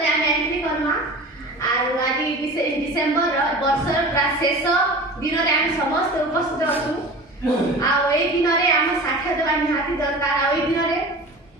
रे आम एंट्री करमा आज डिसेम्बर वर्षर प्राय शेष दिन रे आम समस्त उपस्थित अछु आ ए दिन रे आम साक्ष्य देवा निहाती दरकार आ ए दिन रे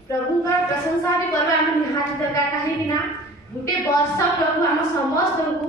प्रभु का प्रशंसा भी करबा आम निहाती दरकार काहे कि ना गुटे वर्ष प्रभु आम समस्त को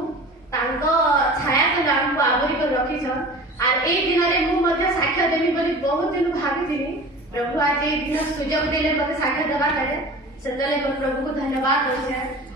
तांको छाया तले हमको आवरी कर रखी छन आर ए दिन रे मु मध्ये साक्ष्य देबी बोली बहुत दिन भाबिथिनी प्रभु आज ए दिन सुजोग देले मते साक्ष्य देबा करे सेतले मोर प्रभु को धन्यवाद होछे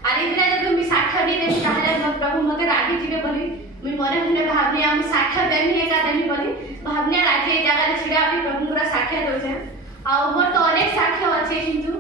आर ए दिन जब मी साक्ष्य नी देबी ताहले मोर प्रभु मते रागी थिबे बोली मी मने मने भाबनी हम साक्ष्य देनी एका देनी बोली भाबनी आज ए जगह रे छिड़ा අපි प्रभु को साक्ष्य दोछे आ मोर तो अनेक साक्ष्य अछि किंतु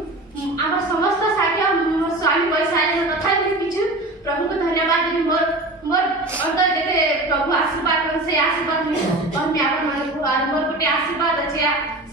हमर समस्त साक्ष्य मोर स्वामी पैसाले कथा किछु प्रभु को धन्यवाद देबी मोर अंदर जेते प्रभु आशीर्वाद कर से आशीर्वाद में और मैं आपन मन को आर मोर गुटे आशीर्वाद अछि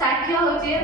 साक्ष्य होचे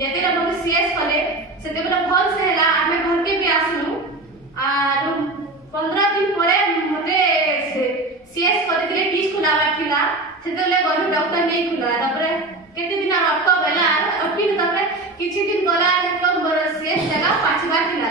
जेते रे मोर सीएस कले सेते बेला भल से हैला आमे घर के भी आसनु आर 15 दिन परे मते सीएस करे दिले टीच खुलावा थिला सेते ले गनु डॉक्टर नै खुला तापरे केते दिन रक्त बेला अपिन तापरे किछि दिन गला तो मोर सीएस जगह पाछवा थिला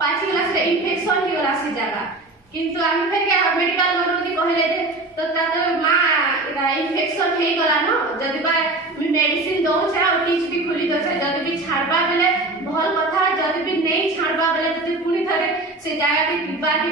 पाछी क्लास रे इन्फेक्शन ही गला से जगह किंतु आम फिर के मेडिकल गनु कहले जे तो ताते मां इन्फेक्शन हे गला न जदी बा मी मेडिसिन दो छा और टीच भी खुली दो छा जदी भी छाड़बा बेले भल कथा जदी भी नहीं छाड़बा बेले जदी पुनी थरे से जागा के किबा की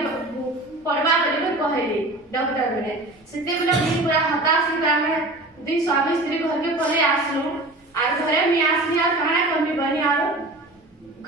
पड़बा बेले को कहले डॉक्टर बेले सेते बेले मी पूरा हताश ही में दी स्वामी स्त्री घर के पले आसनु आर घरे मी आसनी आर काना कमी बनी आर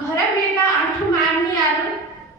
घरे मी का आठु मारनी आर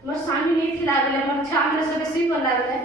मोर स्वामी नहीं थिला बेले मोर छामने से बेसी बोला बेले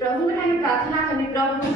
प्रभु के ठानी प्रार्थना करनी प्रभु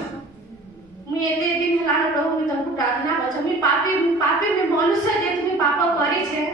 मुई एते दिन हला प्रभु मी तुमको प्रार्थना करछ मी पापी में मनुष्य जे तुम पाप करी छे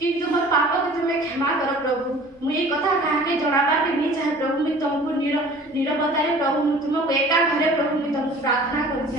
किंतु मोर पाप के तुम क्षमा करो प्रभु मुई ए कथा कहा के जणाबा के नहीं चाहे प्रभु मी तुमको निरवता रे प्रभु मी तुमको एका घरे प्रभु मी तुमको प्रार्थना करछ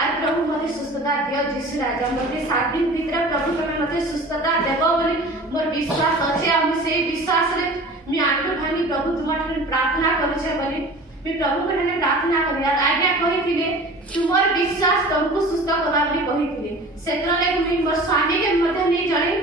आज प्रभु मते सुस्थता दियो जिसु राजा मते 7 दिन भीतर प्रभु तमे मते सुस्थता देबो बोली मोर विश्वास अछि आ मु से विश्वास रे मी आंखो भांगी प्रभु तुमार प्रार्थना करछे बोली मी प्रभु के ठाने प्रार्थना करी यार आज्ञा कहिथिले तुमर विश्वास तुमको सुस्थ करा बोली कहिथिले सेतले मी मोर स्वामी के मते नहीं जणे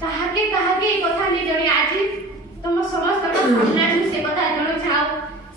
कहा के ई कथा नहीं जणे आज तुम समस्त का सामने में से कथा जणो छाओ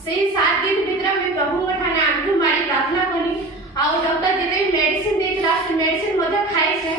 सेही 7 दिन भीतर मी प्रभु के ठाने आंखो मारी प्रार्थना करी आ डॉक्टर जेते मेडिसिन देतला से मेडिसिन मते खाइ छे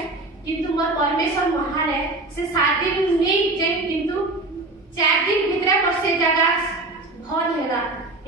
किंतु मोर परमेश्वर महान है से 7 दिन नहीं जे किंतु 4 दिन भीतर पर से जगह भल हैला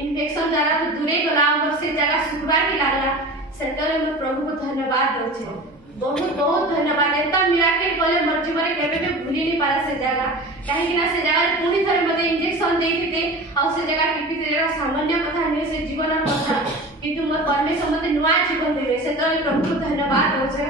इन्फेक्शन जरा तो दूरे गला और से जगह सुखबा के लागला सेतरे मैं प्रभु को धन्यवाद दो छे बहुत धन्यवाद एता मिराकल कले मोर जीवन रे केबे भी भूली नहीं पाला से जगह काहे कि ना से जगह पुनी थरे मते इंजेक्शन देथिते आ से जगह टीपी देला सामान्य कथा नहीं से जीवन कथा किंतु मोर परमेश्वर मते नुआ जीवन देले सेतरे प्रभु को धन्यवाद दो छे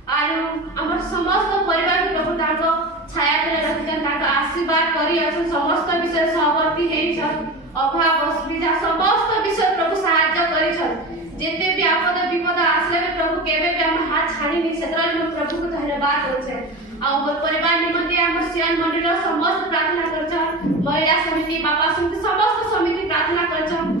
आर हमर समस्त परिवार के प्रभु ताको छाया तले रखिकन ताको आशीर्वाद करी अछन समस्त विषय सहवर्ती हेइ छन अभाव असुविधा समस्त विषय प्रभु सहायता करी छन जेते भी आपद विपद आसले प्रभु केबे भी हम हाथ छानी नहीं सेतरे हम प्रभु को धन्यवाद दो छे आ मोर परिवार निमंते हमर सियान मंडल समस्त प्रार्थना करछन महिला समिति बापा समिति समस्त समिति प्रार्थना करछन